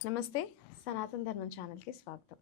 నమస్తే. సనాతన ధర్మం ఛానల్కి స్వాగతం.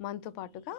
మనతో పాటుగా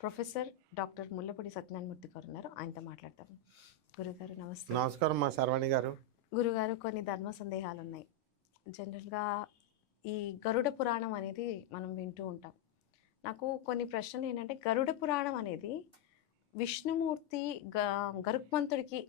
ప్రొఫెసర్ డాక్టర్ ముల్లపూడి సత్యనారాయణమూర్తి గారు ఉన్నారు. ఆయనతో మాట్లాడతాం. గురుగారు నమస్తే. నమస్కారం మా శర్వాణి గారు. గురుగారు, కొన్ని ధర్మ సందేహాలు ఉన్నాయి. జనరల్గా ఈ గరుడ పురాణం అనేది మనం వింటూ ఉంటాం. నాకు కొన్ని ప్రశ్నలు ఏంటంటే, గరుడ పురాణం అనేది విష్ణుమూర్తి గరుత్మంతుడికి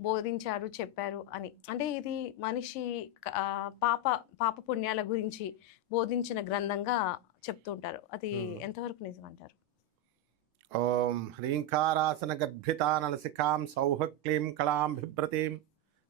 బోధించారు, చెప్పారు అని. అంటే ఇది మనిషి పాప పుణ్యాల గురించి బోధించిన గ్రంథంగా చెప్తూ ఉంటారు. అది ఎంతవరకు నిజమంటారు? ఓం హ్రీంకారాసన గద్భితానలసికాం సౌహ క్లీం కళాం బిభ్రతీం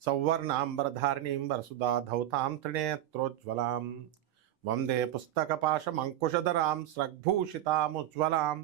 సౌవర్ణాంబరధారిణీం వరసుదా ధౌతాం త్రినేత్రోజ్వలాం వందే పుస్తకపాశమంకుశధరాం స్రగ్భూషితాముజ్వలాం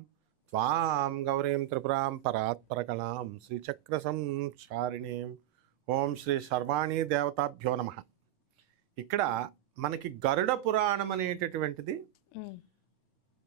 త్వాం గౌరీం త్రిపురాం పరాత్పరకళాం శ్రీచక్ర సంచారిణీం. ఓం శ్రీ శర్వాణి దేవతాభ్యో నమః. ఇక్కడ మనకి గరుడ పురాణం అనేటటువంటిది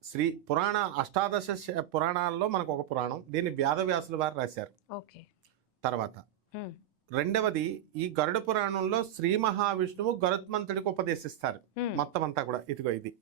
శ్రీ పురాణ అష్టాదశ పురాణాల్లో మనకు ఒక పురాణం. దీన్ని వ్యాసవ్యాసుల వారు రాశారు. ఓకే. తర్వాత రెండవది, ఈ గరుడ పురాణంలో శ్రీ మహావిష్ణువు గరుత్మంతుడికి ఉపదేశిస్తారు. మొత్తం అంతా కూడా ఇదిగో ఇది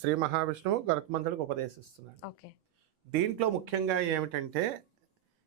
శ్రీ మహావిష్ణువు గరుత్మంతుడికి ఉపదేశిస్తున్నాడు. ఓకే. దీంట్లో ముఖ్యంగా ఏమిటంటే,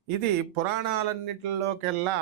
ఇది పురాణాలన్నిటిలోకెల్లా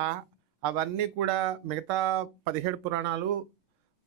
అవన్నీ కూడా మిగతా 17 పురాణాలు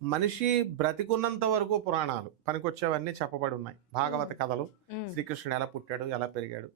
మనిషి బ్రతికున్నంత వరకు పురాణాలు పనికొచ్చేవన్నీ చెప్పబడి ఉన్నాయి. భాగవత కథలు, శ్రీకృష్ణుడు ఎలా పుట్టాడు, ఎలా పెరిగాడు,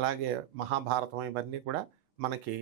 అలాగే మహాభారతం, ఇవన్నీ కూడా మనకి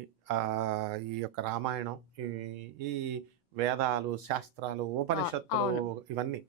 ఈ యొక్క రామాయణం, ఈ వేదాలు, శాస్త్రాలు, ఉపనిషత్తులు, ఇవన్నీ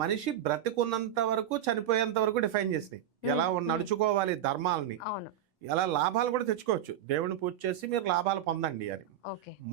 మనిషి బ్రతికున్నంత వరకు చనిపోయేంత వరకు డిఫైన్ చేసినాయి. ఎలా నడుచుకోవాలి ధర్మాలని, ఎలా లాభాలు కూడా తెచ్చుకోవచ్చు. దేవుని పూజ చేసి మీరు లాభాలు పొందండి అని,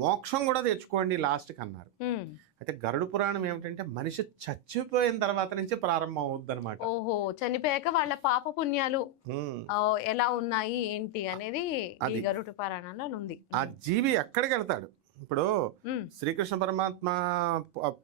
మోక్షం కూడా తెచ్చుకోండి లాస్ట్కి అన్నారు. అయితే గరుడ పురాణం ఏమిటంటే, మనిషి చచ్చిపోయిన తర్వాత నుంచి ప్రారంభం అవుద్ది అనమాట. ఓహో, చనిపోయాక వాళ్ళ పాప పుణ్యాలు ఎలా ఉన్నాయి ఏంటి అనేది గరుడ పురాణంలో ఉంది. ఆ జీవి ఎక్కడికి వెళ్తాడు. ఇప్పుడు శ్రీకృష్ణ పరమాత్మ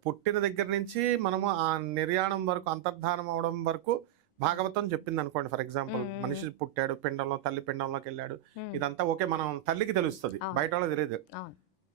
పుట్టిన దగ్గర నుంచి మనము ఆ నిర్యాణం వరకు, అంతర్ధానం అవడం వరకు భాగవతం చెప్పింది అనుకోండి. ఫర్ ఎగ్జాంపుల్, మనిషి పుట్టాడు, పిండంలో, తల్లి పిండంలోకి వెళ్ళాడు, ఇదంతా ఓకే, మనం తల్లికి తెలుస్తుంది, బయట వాళ్ళకి తెలియదు.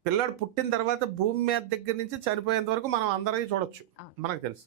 పిల్లాడు పుట్టిన తర్వాత భూమి మీద దగ్గర నుంచి చనిపోయేంత వరకు మనం అందరికీ చూడొచ్చు, మనకు తెలుసు.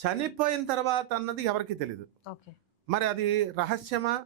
చనిపోయిన తర్వాత అన్నది ఎవరికి తెలియదు. మరి అది రహస్యమా,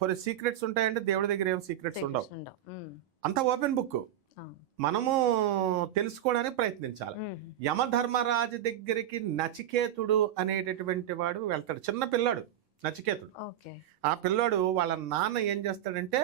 కొన్ని సీక్రెట్స్ ఉంటాయంటే దేవుడి దగ్గర ఏం సీక్రెట్స్ ఉండవు, అంతా ఓపెన్ బుక్. మనము తెలుసుకోవడానికి ప్రయత్నించాలి. యమధర్మరాజు దగ్గరికి నచికేతుడు అనేటటువంటి వాడు వెళ్తాడు. చిన్న పిల్లాడు నచికేతుడు. ఆ పిల్లాడు వాళ్ళ నాన్న ఏం చేస్తాడంటే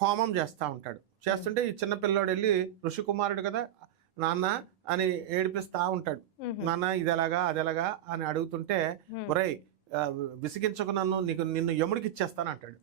హోమం చేస్తూ ఉంటాడు. చేస్తుంటే ఈ చిన్న పిల్లాడు వెళ్ళి, ఋషికుమారుడు కదా నాన్న అని ఏడిపిస్తా ఉంటాడు. నాన్న ఇది ఎలాగా అది ఎలాగా అని అడుగుతుంటే, ఒరేయ్ విసిగించకు నన్ను, నిన్ను యముడికి ఇచ్చేస్తాను అంటాడు.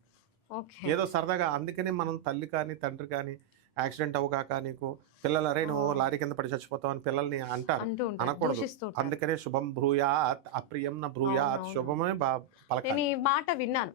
ఏదో సరదాగా. అందుకని మనం తల్లి కానీ తండ్రి కానీ యాక్సిడెంట్ అవగాక నీకు పిల్లలు, అరే నువ్వు లారీ కింద పడి చచ్చిపోతావు అని పిల్లల్ని అంటారు, అనకూడదు. అందుకనే శుభం బ్రూయాత్ అప్రియం న బ్రూయాత్ శుభమే పలకాలి. నేను ఈ మాట విన్నాను.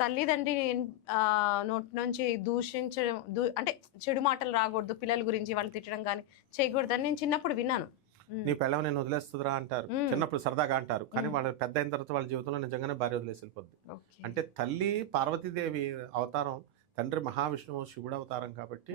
తల్లిదండ్రి నోటి నుంచి దూషించడం, అంటే చెడు మాటలు రాకూడదు, పిల్లల గురించి వాళ్ళు తిట్టడం కానీ చేయకూడదు అని నేను చిన్నప్పుడు విన్నాను. నీ పెళ్ళం నేను వదిలేస్తుందిరా అంటారు చిన్నప్పుడు, సరదాగా అంటారు. కానీ వాళ్ళు పెద్ద అయిన తర్వాత వాళ్ళ జీవితంలో నిజంగానే భార్య వదిలేసి వెళ్ళిపోద్ది. అంటే తల్లి పార్వతీదేవి అవతారం, తండ్రి మహావిష్ణువు శివుడు అవతారం కాబట్టి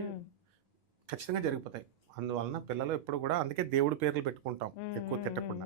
ఖచ్చితంగా జరిగిపోతాయి. అందువలన పిల్లలు ఎప్పుడు కూడా, అందుకే దేవుడి పేర్లు పెట్టుకుంటాం ఎక్కువ తిట్టకుండా.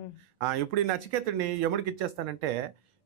ఇప్పుడు ఈ నచికేతుడిని యముడికి ఇచ్చేస్తానంటే,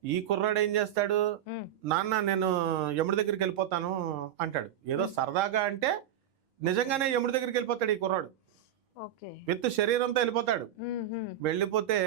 ఈ కుర్రాడు ఏం చేస్తాడు, నాన్న నేను యముడి దగ్గరికి వెళ్ళిపోతాను అంటాడు. ఏదో సరదాగా అంటే నిజంగానే యముడి దగ్గరికి వెళ్ళిపోతాడు ఈ కుర్రాడు. విత్ శరీరంతో వెళ్ళిపోతాడు. వెళ్ళిపోతే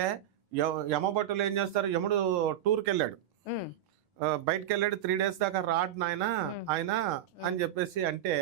యమభటులు ఏం చేస్తారు, యముడు టూర్కి వెళ్ళాడు, బయటకు వెళ్ళాడు, 3 days దాకా రాడ్ నాయన ఆయన అని చెప్పేసి అంటే,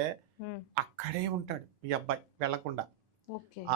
అక్కడే ఉంటాడు ఈ అబ్బాయి వెళ్లకుండా.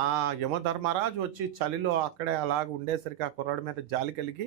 ఆ యమధర్మరాజు వచ్చి చలిలో అక్కడే అలాగ ఉండేసరికి ఆ కుర్రాడి మీద జాలి కలిగి,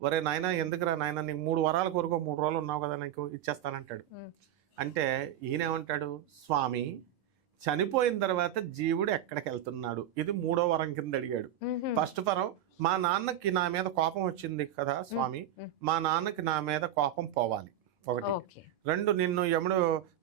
ఒరే నాయన ఎందుకురా నాయన, నీకు 3 వరాల కొరకు 3 రోజులు ఉన్నావు కదా, నీకు ఇచ్చేస్తానంటాడు. అంటే ఈయనేమంటాడు, స్వామి చనిపోయిన తర్వాత జీవుడు ఎక్కడికి వెళ్తున్నాడు, ఇది 3వ వరం కింద అడిగాడు. ఫస్ట్ వరం, మా నాన్నకి నా మీద కోపం వచ్చింది కదా స్వామి, మా నాన్నకి నా మీద కోపం పోవాలి, ఒకటి. 2, నిన్ను యముడు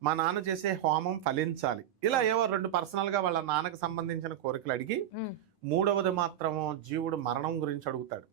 మా నాన్న చేసే హోమం ఫలించాలి. ఇలా ఏవో 2 పర్సనల్గా వాళ్ళ నాన్నకు సంబంధించిన కోరికలు అడిగి, 3వది మాత్రం జీవుడు మరణం గురించి అడుగుతాడు.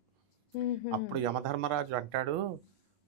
అప్పుడు యమధర్మరాజు అంటాడు,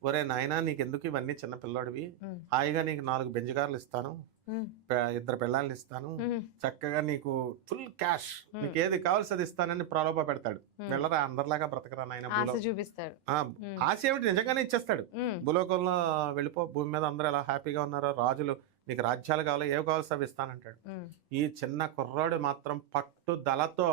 ఒరే నాయనా నీకెందుకు ఇవన్నీ చిన్న పిల్లోడివి, ఉమ్, హాయిగా నీకు 4 బెంజుకార్లు ఇస్తాను, ఉమ్, 2 పిల్లల్ని ఇస్తాను, ఉమ్, చక్కగా నీకు ఫుల్ క్యాష్, ఉమ్, నీకు ఏది కావాల్సి అది ఇస్తానని ప్రలోభ పెడతాడు. ఉమ్. వెళ్ళరా అందరిలాగా బ్రతకరా నాయన ఆశ భూలో. చూపిస్తాడు. ఆ, ఉమ్, ఆశ ఏమిటి, నిజంగానే ఇచ్చేస్తాడు. ఉమ్, భూలోకంలో వెళ్ళిపో, భూమి మీద అందరూ ఎలా హ్యాపీగా ఉన్నారో, రాజులు నీకు రాజ్యాలు కావాలో ఏవి కావాల్సి అవి ఇస్తానంటాడు. ఉమ్, ఈ చిన్న కుర్రాడు మాత్రం పట్టుదలతో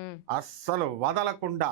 ఉమ్, అస్సలు వదలకుండా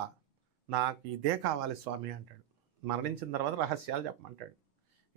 నాకు ఇదే కావాలి స్వామి అంటాడు. మరణించిన తర్వాత రహస్యాలు చెప్పమంటాడు.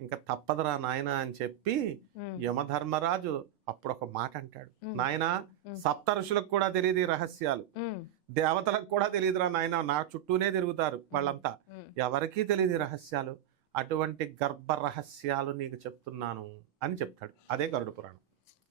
ఇంకా తప్పదురా నాయన అని చెప్పి ఉమ్, యమధర్మరాజు అప్పుడు ఒక మాట అంటాడు. ఉమ్, నాయన ఉమ్, సప్తఋషులకు కూడా తెలియదు ఈ రహస్యాలు, ఉమ్, దేవతలకు కూడా తెలియదురా నాయన, నా చుట్టూనే తిరుగుతారు వాళ్ళంతా, ఉమ్. ఎవరికీ తెలియదు ఈ రహస్యాలు, అటువంటి గర్భ రహస్యాలు నీకు చెప్తున్నాను అని చెప్తాడు. అదే గరుడ పురాణం.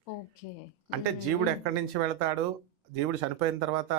ఓకే. అంటే ఉమ్, జీవుడు ఉమ్, ఎక్కడి నుంచి వెళతాడు, జీవుడు చనిపోయిన తర్వాత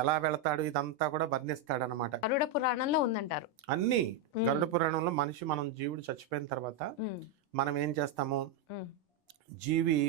ఎలా వెళతాడు, ఇదంతా కూడా వర్ణిస్తాడు అనమాట. గరుడ పురాణంలో ఉందంటారు. అన్నీ ఉమ్, గరుడ పురాణంలో మనం జీవుడు చచ్చిపోయిన తర్వాత ఉమ్, మనం ఏం చేస్తాము, ఉమ్, జీవి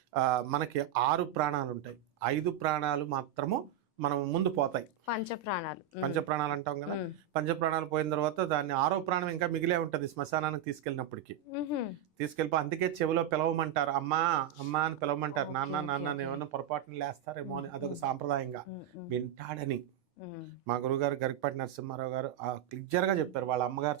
మనకి 6 ప్రాణాలు ఉంటాయి, 5 ప్రాణాలు మాత్రము మనం ముందు పోతాయి. పంచప్రాణాలు. ఉమ్, పంచప్రాణాలు అంటాం కదా. ఉమ్, పంచప్రాణాలు పోయిన తర్వాత దాన్ని 6వ ప్రాణం ఇంకా మిగిలే ఉంటుంది శ్మశానానికి తీసుకెళ్ళినప్పటికీ. ఉహుం. తీసుకెళ్ళిపో, అందుకే చెవిలో పిలవమంటారు, అమ్మా అమ్మా అని పిలవమంటారు. ఓకే, నాన్న ఓకే, నాన్న ఓకే. ఏమన్నా పొరపాటుని లేస్తారేమో అని, అదొక ఉమ్, సాంప్రదాయంగా ఉమ్, ఉమ్, వింటాడని. ఉమ్, మా గురుగారు గరికపాటి నరసింహారావు గారు క్లియర్గా చెప్పారు. వాళ్ళ అమ్మగారు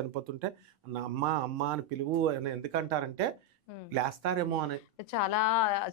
చనిపోతుంటే నా అమ్మ అమ్మ అని పిలువు అని ఎందుకంటారంటే ఉమ్. లేస్తారేమో అని. చాలా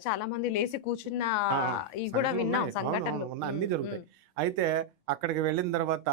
చాలా మంది లేచి కూర్చున్న ఆ, ఇవి కూడా సంఘటనలు విన్నాం, ఉన్నాయి. సంఘటనలు. అవును, అన్నీ ఉమ్, జరుగుతాయి. ఉమ్, అయితే అక్కడికి వెళ్ళిన తర్వాత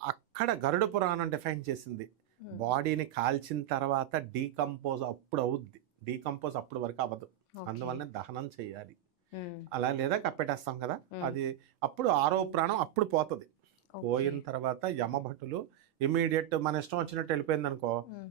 అక్కడ గరుడ పురాణం డిఫైన్ చేసింది, ఉమ్. బాడీని కాల్చిన తర్వాత డీకంపోజ్ అప్పుడు అవుద్ది, డీకంపోజ్ అప్పుడు వరకు అవ్వదు, ఓకే. అందువల్లనే దహనం చేయాలి. ఉమ్, అలా లేదా కప్పెట్టేస్తాం కదా, ఉమ్. అది అప్పుడు 6వ ప్రాణం అప్పుడు పోతుంది. ఓకే. పోయిన తర్వాత యమభటులు ఇమీడియట్ మన ఇష్టం వచ్చినట్టు వెళ్ళిపోయింది అనుకో, ఉమ్,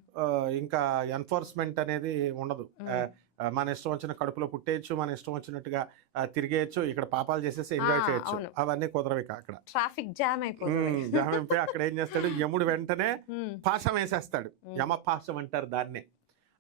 ఇంకా ఎన్ఫోర్స్మెంట్ అనేది ఉండదు. ఉమ్. మన ఇష్టం వచ్చిన కడుపులో పుట్టేయచ్చు, మన ఇష్టం వచ్చినట్టుగా తిరిగేయచ్చు, ఇక్కడ పాపాలు చేసేసి ఎంజాయ్ చేయొచ్చు. అవును. అవన్నీ కుదరవు ఇక అక్కడ. ట్రాఫిక్ జామ్ అయిపోతుంది. జామ్ అయిపోయి అక్కడ ఏం చేస్తాడు యముడు, వెంటనే ఉమ్, పాశం వేసేస్తాడు. ఉమ్. యమపాశం అంటారు దాన్నే.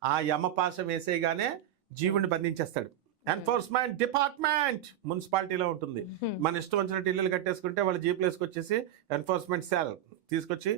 ఆ యమపాశం వేసేయగానే జీవుడిని బంధించేస్తాడు. ఎన్ఫోర్స్మెంట్ డిపార్ట్మెంట్ మున్సిపాలిటీలో ఉంటుంది. ఉమ్, మన ఇష్టం వచ్చినట్టు ఇల్లులు కట్టేసుకుంటే వాళ్ళు జీపులు వేసుకొచ్చేసి ఎన్ఫోర్స్మెంట్ సెల్ తీసుకొచ్చి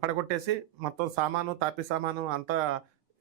పడగొట్టేసి మొత్తం సామాను, తాపి సామాను అంతా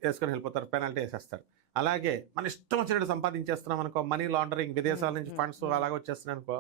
వేసుకొని వెళ్ళిపోతారు, పెనాల్టీ వేసేస్తారు. అలాగే మన ఇష్టం వచ్చినట్టు సంపాదించేస్తున్నాం అనుకో, మనీ లాండరింగ్, విదేశాల నుంచి ఫండ్స్ అలాగే వచ్చేస్తున్నాయి అనుకో,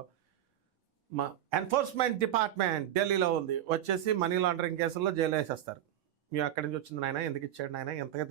మా ఎన్ఫోర్స్మెంట్ డిపార్ట్మెంట్ ఢిల్లీలో ఉంది, వచ్చేసి మనీ లాండరింగ్ కేసుల్లో జైలు వేసేస్తారు. మేము అక్కడి నుంచి వచ్చింది నాయన, ఎందుకు ఇచ్చాడు నాయన,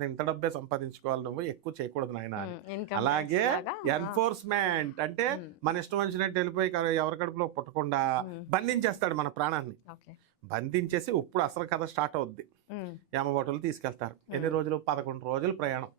ఇంత డబ్బే సంపాదించుకోవాలి, నువ్వు ఎక్కువ చేయకూడదు నాయన అని. income అలాగే tax లాగా. ఎన్ఫోర్స్మెంట్ అంటే ఉమ్, మన ఇష్టం వచ్చినట్టు వెళ్ళిపోయి ఎవరి కడుపులో పుట్టకుండా ఉమ్, బంధించేస్తాడు మన ప్రాణాన్ని. ఓకే. బంధించేసి ఇప్పుడు అసలు కథ స్టార్ట్ అవుద్ది. ఉమ్, యమభటులు తీసుకెళ్తారు. ఎన్ని రోజులు, 11 రోజులు ప్రయాణం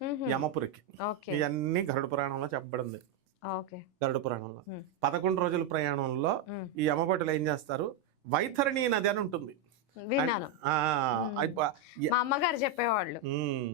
ఉహుం. యమపురికి. ఓకే. ఇవన్నీ గరుడ పురాణంలో చెప్పబడింది. ఓకే. గరుడ పురాణంలో ఉమ్, 11 రోజుల ప్రయాణంలో ఉమ్, ఈ యమభటులు ఏం చేస్తారు, వైతరణి నది అని ఉంటుంది. విన్నాను. ఆ, ఉమ్. అయిపో- మా అమ్మగారు చెప్పేవాళ్ళు, ఉమ్,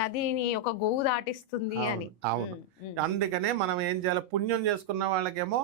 నదిని ఒక గోవు దాటిస్తుంది అని. అవును. ఉమ్, ఉమ్. అందుకనే మనం ఏం చేయాలి, పుణ్యం చేసుకున్న వాళ్ళకేమో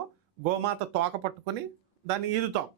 గోమాత తోక పట్టుకొని దాన్ని ఈదుతాం.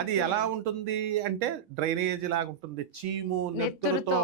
అది ఓకే. ఎలా ఉంటుంది అంటే డ్రైనేజ్ లాగా ఉంటుంది, చీము నెత్తురుతో. నెత్తురుతో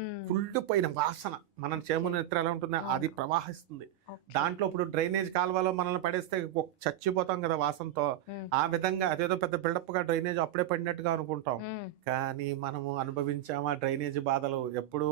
ఉమ్, ఫుల్ పైన వాసన. మన చేము నెత్తురు ఎలా ఉంటుంది, అవును. అది ప్రవాహిస్తుంది. ఓకే. దాంట్లో ఇప్పుడు డ్రైనేజ్ కాలువలో మనల్ని పడేస్తే చచ్చిపోతాం కదా వాసనతో. ఉమ్, ఆ విధంగా అదేదో పెద్ద బిల్డప్ గా డ్రైనేజ్ అప్పుడే పడినట్టుగా అనుకుంటాం, ఉమ్, కానీ మనము అనుభవించామా డ్రైనేజ్ బాధలు ఎప్పుడు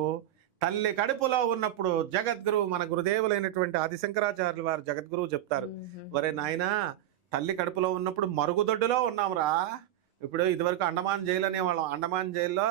తల్లి కడుపులో ఉన్నప్పుడు. జగద్గురు మన గురుదేవులైనటువంటి ఆదిశంకరాచార్యులు వారు జగద్గురువు చెప్తారు, ఉమ్, ఒరే నాయనా తల్లి కడుపులో ఉన్నప్పుడు మరుగుదొడ్డులో ఉన్నాంరా. ఇప్పుడు ఇదివరకు అండమాన్ జైలు అనేవాళ్ళం. అండమాన్ జైల్లో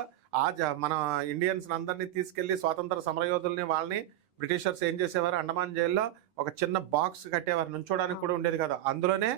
మన ఇండియన్స్ అందరినీ తీసుకెళ్లి స్వాతంత్ర సమరయోధుల్ని వాళ్ళని బ్రిటిషర్స్ ఏం చేసేవారు, అండమాన్ జైల్లో ఒక చిన్న బాక్స్ కట్టేవారు, నుంచోడానికి కూడా ఉండేది కదా, అందులోనే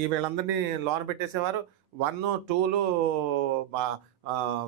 ఈ వీళ్ళందరినీ లోన పెట్టేసేవారు. 1, 2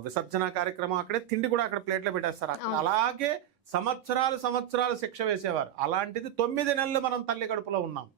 విసర్జన కార్యక్రమం అక్కడే, తిండి కూడా అక్కడ ప్లేట్లో పెట్టేస్తారు. అలాగే సంవత్సరాలు శిక్ష వేసేవారు. అలాంటిది 9 నెలలు మనం తల్లి కడుపులో ఉన్నాం.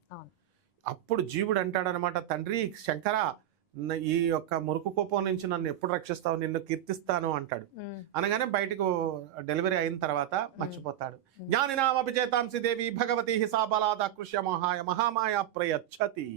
అప్పుడు జీవుడు అంటాడనమాట, తండ్రి శంకర, ఈ యొక్క మురుకు కోపం నుంచి నన్ను ఎప్పుడు రక్షిస్తావు, నిన్ను కీర్తిస్తాను అంటాడు. అనగానే బయటకు డెలివరీ అయిన తర్వాత మర్చిపోతాడు. జ్ఞానినామపి చేతాంసి దేవి భగవతి హిసాబలాద కృష్య మహామాయ ప్రయచ్చతి.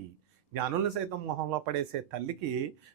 జ్ఞానుల్ని సైతం మోహంలో పడేసే తల్లికి,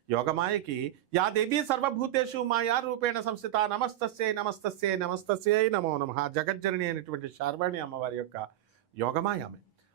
యోగమాయకి, యా దేవి సర్వభూతేషు మాయా రూపేణ సంస్థిత నమస్తస్యై నమస్తస్యై నమస్తస్యై నమో నమః. జగజ్జనని అయినటువంటి శార్వాణి అమ్మవారి యొక్క యోగమాయ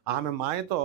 ఆమె మాయతో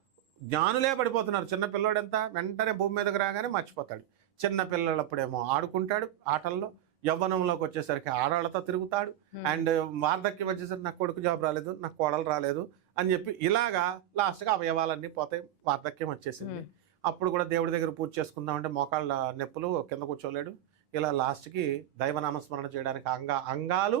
జ్ఞానులే పడిపోతున్నారు. చిన్నపిల్లోడంతా వెంటనే భూమి మీదకి రాగానే మర్చిపోతాడు. చిన్నపిల్లలప్పుడేమో ఆడుకుంటాడు ఆటల్లో, యవ్వనంలోకి వచ్చేసరికి ఆడవాళ్ళతో తిరుగుతాడు. అండ్ వార్ధక్యం వచ్చేసరికి నాకు కొడుకు జాబ్ రాలేదు, నాకు కోడలు రాలేదు అని చెప్పి ఇలాగా లాస్ట్గా అవయవాలన్నీ పోతాయి. వార్ధక్యం వచ్చేసింది. అప్పుడు కూడా దేవుడి దగ్గర పూజ చేసుకుందామంటే మోకాళ్ళ నొప్పులు, కింద కూర్చోలేడు. ఇలా లాస్ట్కి దైవనామస్మరణ చేయడానికి అంగాలు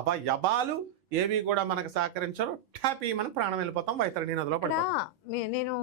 అభయబాలు ఏవి కూడా మనకు సహకరించరు. హ్యాపీ మనం ప్రాణం వెళ్ళిపోతాం, వైతరణి నదిలో పడిపోతాం. నేను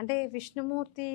అంటే విష్ణుమూర్తి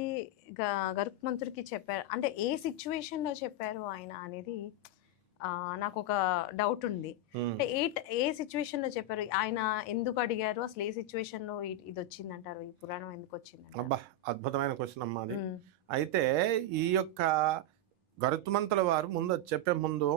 గరుత్మంతుడికి చెప్పారు అంటే ఏ సిచ్యువేషన్లో చెప్పారు ఆయన అనేది నాకు ఒక డౌట్ ఉంది. అంటే ఏ సిచ్యువేషన్లో చెప్పారు ఆయన, ఎందుకు అడిగారు, అసలు ఏ సిచ్యువేషన్లో ఇది వచ్చిందంటారు, ఈ పురాణం ఎందుకు వచ్చింది? అబ్బా, అద్భుతమైన క్వశ్చన్ అమ్మా అది. అయితే ఈ యొక్క గరుత్మంతుల వారు చెప్పే ముందు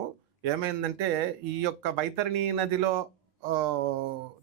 ఏమైందంటే ఈ యొక్క వైతరణి నదిలో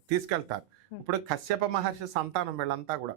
తీసుకెళ్తారు. ఇప్పుడు కశ్యప మహర్షి సంతానం వీళ్ళంతా కూడా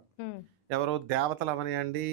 ఎవరు, దేవతలు అవనియండి,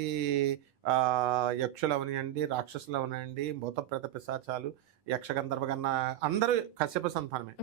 యక్షులు అవనియండి, రాక్షసులు అవనియండి, భూత ప్రేత పిశాచాలు, యక్షగంధర్వగన్న అందరూ కశ్యప సంతానమే.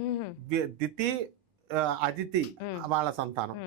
దితి అదితి వాళ్ళ సంతానం.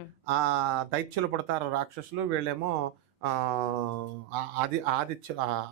దైత్యులు పుడతారు రాక్షసులు, వీళ్ళేమో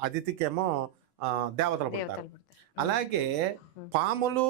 అదితికేమో దేవతలు పుడతారు. అలాగే పాములు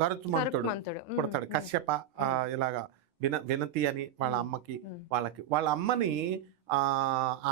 గరుత్మంతుడు పుడతాడు. కశ్యప ఇలాగా వినతి అని వాళ్ళ అమ్మకి, వాళ్ళ అమ్మని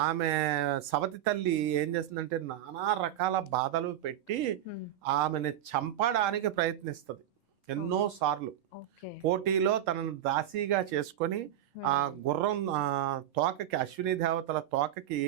ఆమె సవతి తల్లి ఏం చేస్తుందంటే నానా రకాల బాధలు పెట్టి ఆమెను చంపడానికి ప్రయత్నిస్తుంది ఎన్నో సార్లు. పోటీలో తనను దాసీగా చేసుకొని ఆ గుర్రం తోకకి, అశ్విని దేవతల తోకకి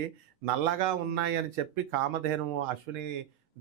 నల్లగా ఉన్నాయి అని చెప్పి కామధేనువు అశ్విని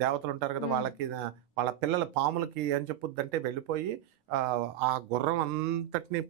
దేవతలు ఉంటారు కదా, వాళ్ళ పిల్లల పాములకి ఏం చెప్పుద్దంటే వెళ్ళిపోయి ఆ గుర్రం అంతటిని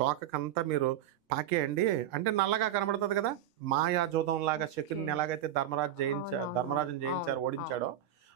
తోకకంతా మీరు పాకేయండి అంటే నల్లగా కనబడుతుంది కదా. మాయాజోదం లాగా శకుని ఎలాగైతే ధర్మరాజుని జయించారు, ఓడించాడో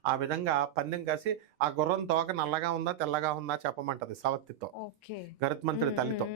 ఆ విధంగా పందెం కాసి ఆ గుర్రం తోక నల్లగా ఉందా తెల్లగా ఉందా చెప్పమంటది సవతితో, గరుత్మంతుడి తల్లితో.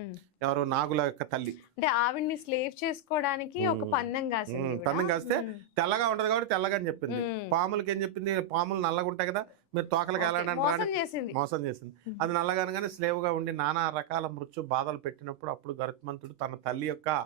ఎవరు, నాగుల యొక్క తల్లి. అంటే ఆవిడ్ని స్లేవ్ చేసుకోవడానికి ఒక పందెం కాస్తే తెల్లగా ఉంటది కాబట్టి తెల్లగా అని చెప్పింది. పాములకి ఏం చెప్పింది, పాములు నల్లగా ఉంటాయి కదా, మీరు తోకలకి వెళ్ళడానికి మోసం చేసింది. అది నల్లగానే స్లేవ్ గా ఉండి నానా రకాల మృత్యు బాధలు పెట్టినప్పుడు అప్పుడు గరుత్మంతుడు తన తల్లి యొక్క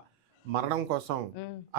మరణం కోసం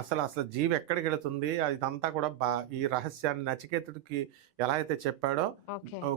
అసలు జీవి ఎక్కడికి వెళుతుంది ఇదంతా కూడా ఈ రహస్యాన్ని నచికేతుడికి ఎలా అయితే చెప్పాడో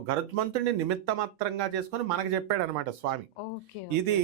గరుత్మంతుడిని నిమిత్త మాత్రంగా చేసుకొని మనకి చెప్పాడు అనమాట స్వామి. ఇది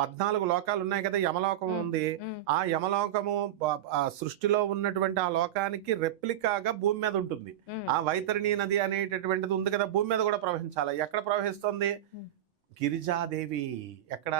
14 లోకాలు ఉన్నాయి కదా, యమలోకం ఉంది. ఆ యమలోకము సృష్టిలో ఉన్నటువంటి ఆ లోకానికి రెప్లికాగా భూమి మీద ఉంటుంది. ఆ వైతరణి నది అనేటటువంటిది ఉంది కదా, భూమి మీద కూడా ప్రవహించాలి. ఎక్కడ ప్రవహిస్తుంది? గిరిజాదేవి ఎక్కడ?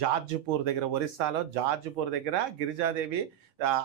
జార్జ్పూర్ దగ్గర, ఒరిస్సాలో జార్జ్పూర్ దగ్గర గిరిజాదేవి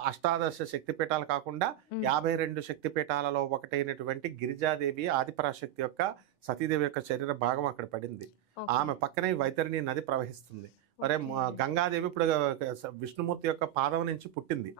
అష్టాదశ శక్తిపీఠాలు కాకుండా 52 శక్తిపీఠాలలో ఒకటైనటువంటి గిరిజాదేవి ఆదిపరాశక్తి యొక్క సతీదేవి యొక్క శరీర భాగం అక్కడ పడింది. ఆమె పక్కనే వైతరణి నది ప్రవహిస్తుంది. మరే గంగాదేవి ఇప్పుడు విష్ణుమూర్తి యొక్క పాదం నుంచి పుట్టింది.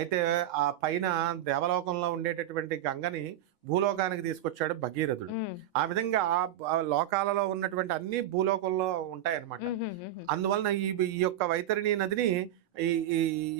అయితే ఆ పైన దేవలోకంలో ఉండేటటువంటి గంగని భూలోకానికి తీసుకొచ్చాడు భగీరథుడు. ఆ విధంగా ఆ లోకాలలో ఉన్నటువంటి అన్ని భూలోకంలో ఉంటాయన్నమాట. అందువలన ఈ యొక్క వైతరణి నదిని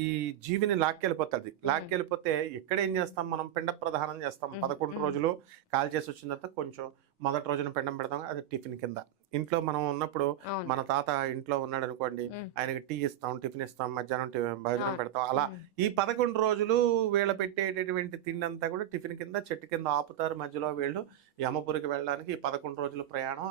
ఈ జీవిని లాక్కెళ్ళిపోతుంది. లాక్కెళ్ళిపోతే ఎక్కడ ఏం చేస్తాం మనం? పిండ ప్రదానం చేస్తాం. 11 రోజులు కాల్ చేసి వచ్చిన తర్వాత కొంచెం మొదటి రోజున పిండం పెడతాం, అది టిఫిన్ కింద. ఇంట్లో మనం ఉన్నప్పుడు మన తాత ఇంట్లో ఉన్నాడు అనుకోండి, ఆయనకి టీ ఇస్తాం, టిఫిన్ ఇస్తాం, మధ్యాహ్నం భోజనం పెడతాం. అలా ఈ 11 రోజులు వీళ్ళ పెట్టేటటువంటి తిండి అంతా కూడా టిఫిన్ కింద చెట్టు కింద ఆపుతారు. మధ్యలో వీళ్ళు యమపురికి వెళ్ళడానికి 11 రోజుల ప్రయాణం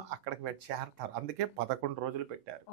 అక్కడికి చేరతారు. అందుకే 11 రోజులు పెట్టారు.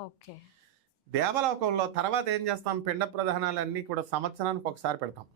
దేవలోకంలో తర్వాత ఏం చేస్తాం? పిండ ప్రధానాలన్నీ కూడా సంవత్సరానికి ఒకసారి పెడతాం.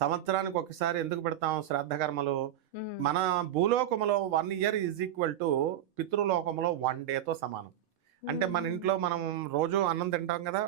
సంవత్సరానికి ఒకసారి ఎందుకు పెడతాం? శ్రాద్ధ కర్మలు. మన భూలోకములో 1 year ఈజ్ ఈక్వల్ టు పితృలోకంలో 1 dayతో సమానం. అంటే మన ఇంట్లో మనం రోజు అన్నం తింటాం కదా,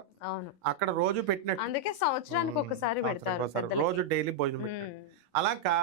అక్కడ రోజు పెట్టినట్టు. అందుకే సంవత్సరానికి ఒకసారి పెడతారు, రోజు డైలీ భోజనం పెట్టారు. అలాగా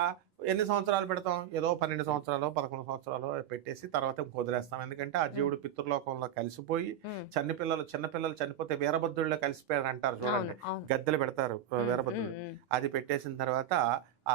ఎన్ని సంవత్సరాలు పెడతాం? ఏదో 12 సంవత్సరాలు 11 సంవత్సరాలు పెట్టేసి తర్వాత వదిలేస్తాం. ఎందుకంటే ఆ జీవుడు పితృలోకంలో కలిసిపోయి చిన్నపిల్లలు చనిపోతే వీరభద్రుల్లో కలిసిపోయారు అంటారు చూడండి, గద్దెలు పెడతారు వీరభద్రుడు. అది పెట్టేసిన తర్వాత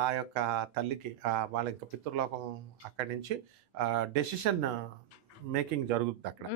ఆ యొక్క తల్లికి వాళ్ళ ఇంకా పితృలోకం అక్కడి నుంచి డెసిషన్ మేకింగ్ జరుగుతుంది. అక్కడ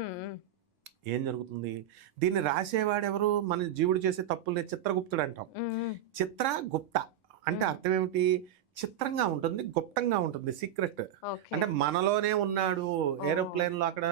ఏం జరుగుతుంది? దీన్ని రాసేవాడు ఎవరు? మన జీవుడు చేసే తప్పుల్ని చిత్రగుప్తుడు అంటాం. చిత్రగుప్త అంటే అర్థం ఏమిటి? చిత్రంగా ఉంటుంది, గుప్తంగా ఉంటుంది, సీక్రెట్. అంటే మనలోనే ఉన్నాడు. ఏరోప్లేన్ లో అక్కడ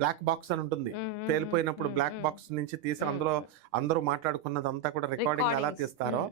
బ్లాక్ బాక్స్ అని ఉంటుంది, పేలిపోయినప్పుడు బ్లాక్ బాక్స్ నుంచి తీసి అందులో అందరూ మాట్లాడుకున్నదంతా కూడా రికార్డింగ్ ఎలా తీస్తారో,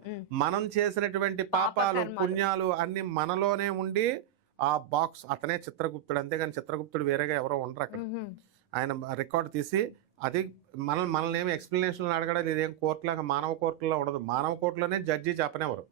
మనం చేసినటువంటి పాపాలు పుణ్యాలు అన్ని మనలోనే ఉండి ఆ బాక్స్ అతనే చిత్రగుప్తుడు, అంతేగాని చిత్రగుప్తుడు వేరేగా ఎవరో ఉండరు అక్కడ. ఆయన రికార్డు తీసి అది మనల్ని ఏమి ఎక్స్ప్లెనేషన్ అడగడం, ఇదేం కోర్టులాగా మానవ కోర్టులో ఉండదు. మానవ కోర్టులోనే జడ్జి చెప్పనివ్వరు,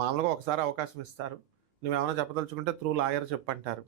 మామూలుగా ఒకసారి అవకాశం ఇస్తారు. నువ్వేమైనా చెప్పదలుచుకుంటే త్రూ లాయర్ చెప్పంటారు,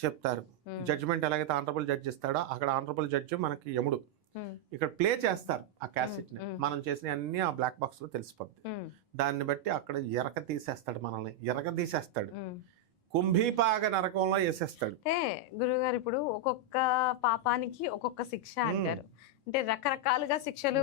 చెప్తారు. జడ్జిమెంట్ ఎలాగైతే ఆనరబుల్ జడ్జి ఇస్తాడో అక్కడ ఆనరబుల్ జడ్జి మనకి యముడు. ఇక్కడ ప్లే చేస్తారు ఆ క్యాసెట్ ని, మనం చేసిన అన్ని ఆ బ్లాక్ బాక్స్ లో తెలిసిపోద్ది. దాన్ని బట్టి అక్కడ ఎరక తీసేస్తాడు, మనల్ని ఎరక తీసేస్తాడు, కుంభీపాగ నరకంలో వేసేస్తాడు. గురుగారు ఇప్పుడు ఒక్కొక్క పాపానికి ఒక్కొక్క శిక్ష అంటారు, అంటే రకరకాలుగా శిక్షలు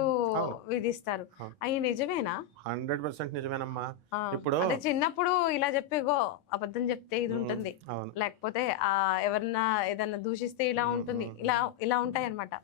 విధిస్తారు. అవి నిజమేనా? 100% నిజమేనమ్మా. ఇప్పుడు చిన్నప్పుడు ఇలా చెప్పేగో అబద్ధం చెప్తే ఇది ఉంటుంది, లేకపోతే ఎవరన్నా ఏదన్నా దూషిస్తే ఇలా ఉంటుంది, ఇలా ఉంటాయి అన్నమాట.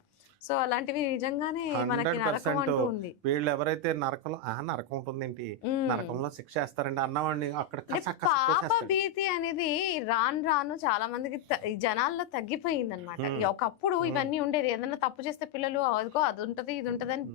సో అలాంటివి నిజంగానే మనకి నరకం అంటూ ఉంది. వీళ్ళు ఎవరైతే నరకంలో నరకం ఉంటుంది ఏంటి, నరకంలో శిక్ష వేస్తారండి అన్నవాడిని అక్కడ. పాప భీతి అనేది రాను చాలా మందికి జనాల్లో తగ్గిపోయింది అనమాట. ఒకప్పుడు ఇవన్నీ ఉండేది, ఏదైనా తప్పు చేస్తే పిల్లలు అదిగో అది ఉంటది ఇది ఉంటది అని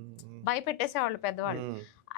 భయపెట్టేసేవాళ్ళు పెద్దవాళ్ళు.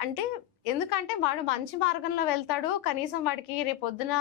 అంటే ఎందుకంటే వాడు మంచి మార్గంలో వెళ్తాడు, కనీసం వాడికి రేపొద్దున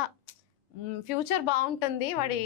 ఫ్యూచర్ బాగుంటుంది, వాడి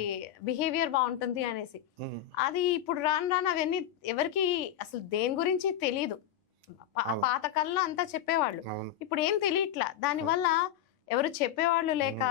బిహేవియర్ బాగుంటుంది అనేసి. అది ఇప్పుడు రాను అవన్నీ ఎవరికి అసలు దేని గురించి తెలియదు. పాతకాలంలో అంతా చెప్పేవాళ్ళు, ఇప్పుడు ఏం తెలియట్లా. దానివల్ల ఎవరు చెప్పేవాళ్ళు లేక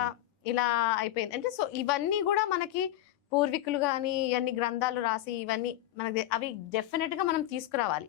ఇలా అయిపోయింది. అంటే సో ఇవన్నీ కూడా మనకి పూర్వీకులు కానీ ఇవన్నీ గ్రంథాలు రాసి ఇవన్నీ మనకి అవి డెఫినెట్ గా మనం తీసుకురావాలి.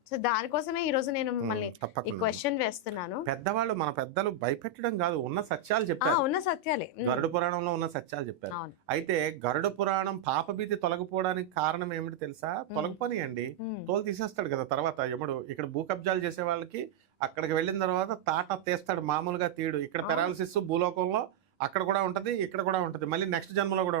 సో దానికోసమే ఈ రోజు నేను మిమ్మల్ని ఈ క్వశ్చన్ వేస్తున్నాను. పెద్దవాళ్ళు మన పెద్దలు భయపెట్టడం కాదు, ఉన్న సత్యాలు చెప్పారు. ఉన్న సత్యాలే గరుడ పురాణంలో ఉన్న సత్యాలు చెప్పారు. అయితే గరుడ పురాణం పాపభీతి తొలగిపోవడానికి కారణం ఏమిటి తెలుసా? తొలగిపోనియండి, తోలు తీసేస్తాడు కదా తర్వాత యముడు. ఇక్కడ భూ కబ్జాలు చేసే వాళ్ళకి అక్కడికి వెళ్ళిన తర్వాత తాట తీస్తాడు, మామూలుగా తీడు. ఇక్కడ పెరాలసిస్ భూలోకంలో అక్కడ కూడా ఉంటది, ఇక్కడ కూడా ఉంటది, మళ్ళీ నెక్స్ట్ జన్మలో కూడా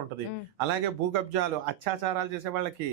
ఉంటది. అలాగే భూ కబ్జాలు అత్యాచారాలు చేసే వాళ్ళకి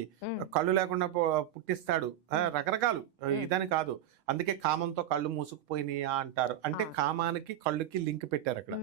కళ్ళు లేకుండా పుట్టిస్తాడు. రకరకాలు ఇదని కాదు, అందుకే కామంతో కళ్ళు మూసుకుపోయినాయి అంటారు. అంటే కామానికి కళ్ళుకి లింక్ పెట్టారు అక్కడ.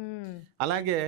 అలాగే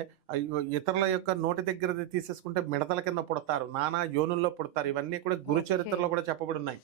ఇతరుల యొక్క నోటి దగ్గర తీసేసుకుంటే మిడతల కింద పుడతారు, నానా యోనుల్లో పుడతారు. ఇవన్నీ కూడా గురు చరిత్రలో కూడా చెప్పబడి ఉన్నాయి.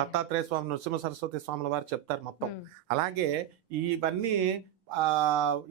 దత్తాత్రేయ స్వామి, నృసింహ సరస్వతి స్వాముల వారు చెప్తారు మొత్తం. అలాగే ఇవన్నీ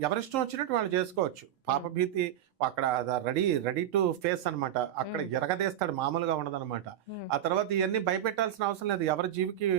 ఎవరిష్టం వచ్చినట్టు వాళ్ళు చేసుకోవచ్చు. పాపభీతి అక్కడ రెడీ టు ఫేస్ అనమాట. అక్కడ ఎరగదేస్తాడు, మామూలుగా ఉండదన్నమాట. ఆ తర్వాత ఇవన్నీ భయపెట్టాల్సిన అవసరం లేదు. ఎవరి జీవికి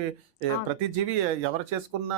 ప్రతి జీవి ఎవరు చేసుకున్న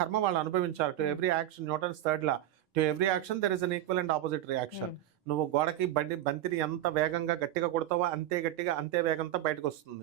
కర్మ వాళ్ళు అనుభవించారు. To every action, Newton's third law, to every action there is an equal and opposite reaction. నువ్వు గోడకి బంతిని ఎంత వేగంగా గట్టిగా కొడతావో అంతే గట్టిగా అంతే వేగంతో బయటకు వస్తుంది,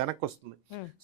వెనక్కి వస్తుంది.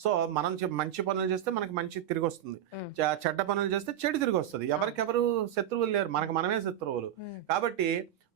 సో మనం మంచి పనులు చేస్తే మనకి మంచి తిరిగి వస్తుంది, చెడ్డ పనులు చేస్తే చెడు తిరిగి వస్తుంది. ఎవరికెవరు శత్రువులు లేరు, మనకు మనమే శత్రువులు. కాబట్టి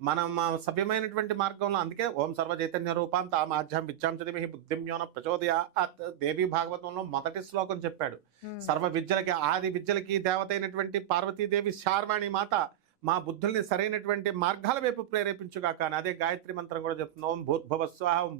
మనం సభ్యమైనటువంటి మార్గంలో, అందుకే ఓం సర్వ చైతన్య రూపాం తామాధ్యాం విద్యాం చదివి బుద్ధిమ్యోన ప్రచోదయాత్ దేవి భాగవతంలో మొదటి శ్లోకం చెప్పాడు. సర్వ విద్యలకి ఆది విద్యలకి దేవత అయినటువంటి పార్వతీదేవి శార్వాణి మాత మా బుద్ధుల్ని సరైనటువంటి మార్గాల వైపు ప్రేరేపించుగాక అని అదే గాయత్రి మంత్రం కూడా చెప్తుంది. ఓం భూర్భువస్వ ఓం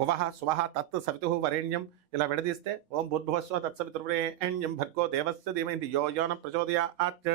భువః స్వః తత్ సవితుః వరేణ్యం. ఇలా విడదీస్తే ఓం భూర్భువస్వ తత్సవితుర్వరేణ్యం భర్గో దేవస్య ధీమహి ధియో యో నః ప్రచోదయాత్.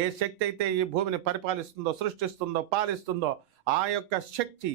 ఏ శక్తి అయితే ఈ భూమిని పరిపాలిస్తుందో, సృష్టిస్తుందో, పాలిస్తుందో ఆ యొక్క శక్తి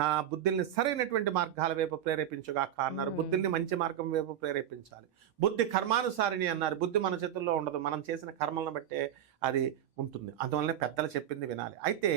నా బుద్ధుల్ని సరైనటువంటి మార్గాల వైపు ప్రేరేపించుగాక అన్నారు. బుద్ధుల్ని మంచి మార్గం వైపు ప్రేరేపించాలి. బుద్ధి కర్మానుసారిణి అన్నారు. బుద్ధి మన చేతుల్లో ఉండదు, మనం చేసిన కర్మలను బట్టే అది ఉంటుంది. అందువల్లనే పెద్దలు చెప్పింది వినాలి. అయితే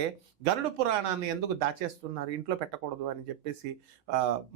గరుడ పురాణాన్ని ఎందుకు దాచేస్తున్నారు, ఇంట్లో పెట్టకూడదు అని చెప్పేసి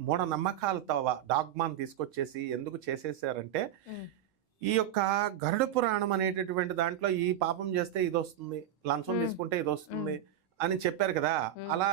మూఢనమ్మకాలతో డాగ్మాన్ తీసుకొచ్చేసి ఎందుకు చేసేసారంటే, ఈ యొక్క గరుడ పురాణం అనేటటువంటి దాంట్లో ఈ పాపం చేస్తే ఇది వస్తుంది, లంచం తీసుకుంటే ఇది వస్తుంది అని చెప్పారు కదా. అలా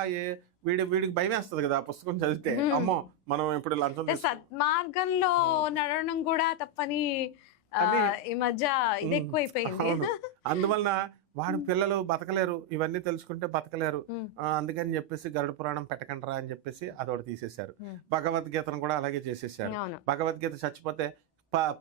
వీడికి భయం వేస్తుంది కదా పుస్తకం చదివితే, అమ్మో మనం ఇప్పుడు లంచం సత్మార్గంలో నడవడం కూడా తప్పని ఈ మధ్య ఇది ఎక్కువైపోయింది. అందువలన వాడు పిల్లలు బతకలేరు, ఇవన్నీ తెలుసుకుంటే బతకలేరు, అందుకని చెప్పేసి గరుడ పురాణం పెట్టకండిరా అని చెప్పేసి అదొకటి తీసేశారు. భగవద్గీతను కూడా అలాగే చేసేసారు. భగవద్గీత చచ్చిపోతే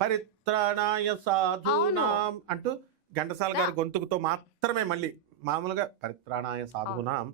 పరిత్రాణాయ సాధూనాం అంటూ ఘంటసాల గారి గొంతుకుతో మాత్రమే మళ్ళీ మామూలుగా పరిత్రాణాయ సాధూనాం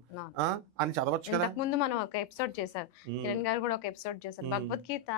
అని చదవచ్చు కదా. ముందు మనం ఒక ఎపిసోడ్ చేశారు, కిరణ్ గారు కూడా ఒక ఎపిసోడ్ చేశారు. భగవద్గీత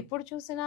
ఎప్పుడు చూసినా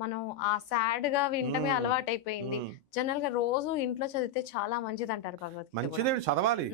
మనం ఆ సాడ్ గా వింటమే అలవాటు అయిపోయింది. జనరల్ గా రోజు ఇంట్లో చదివితే చాలా మంచిది అంటారు భగవద్గీత. మంచిదే, చదవాలి,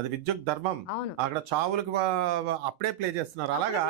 అది విద్యుత్ ధర్మం. అక్కడ చావులకు అప్పుడే ప్లే చేస్తున్నారు. అలాగా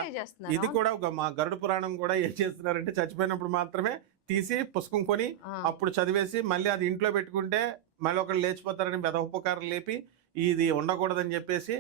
ఇది కూడా మా గరుడ పురాణం కూడా ఏం చేస్తున్నారంటే చచ్చిపోయినప్పుడు మాత్రమే తీసి పుస్తకం కొని అప్పుడు చదివేసి మళ్ళీ అది ఇంట్లో పెట్టుకుంటే మళ్ళీ ఒకళ్ళు లేచిపోతారని ఉపకారం లేపి ఇది ఉండకూడదని చెప్పేసి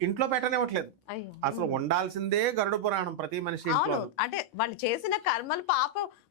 ఇంట్లో పెట్టనివ్వట్లేదు. అయ్యో అసలు ఉండాల్సిందే గరుడ పురాణం ప్రతి మనిషి ఇంట్లో. అవును, అంటే వాళ్ళు చేసిన కర్మలు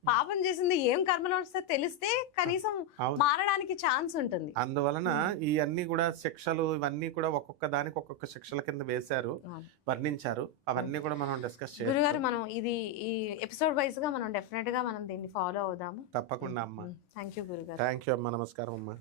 పాపం చేసింది ఏం కర్మలు వస్తే తెలిస్తే కనీసం అవును. మారడానికి ఛాన్స్ ఉంటుంది. అందువలన ఇవన్నీ కూడా శిక్షలు ఇవన్నీ కూడా ఒక్కొక్క దానికి ఒక్కొక్క శిక్షల కింద వేశారు, అవును. వర్ణించారు. అవన్నీ కూడా మనం డిస్కస్ గురుగారు చేయాలి. మనం ఈ ఎపిసోడ్ వైజ్ గా మనం డెఫినెట్ గా మనం దీన్ని ఫాలో అవుదాము. తప్పకుండా అమ్మా. థ్యాంక్ యూ గురుగారు. థ్యాంక్ యూ అమ్మా. నమస్కారం అమ్మా.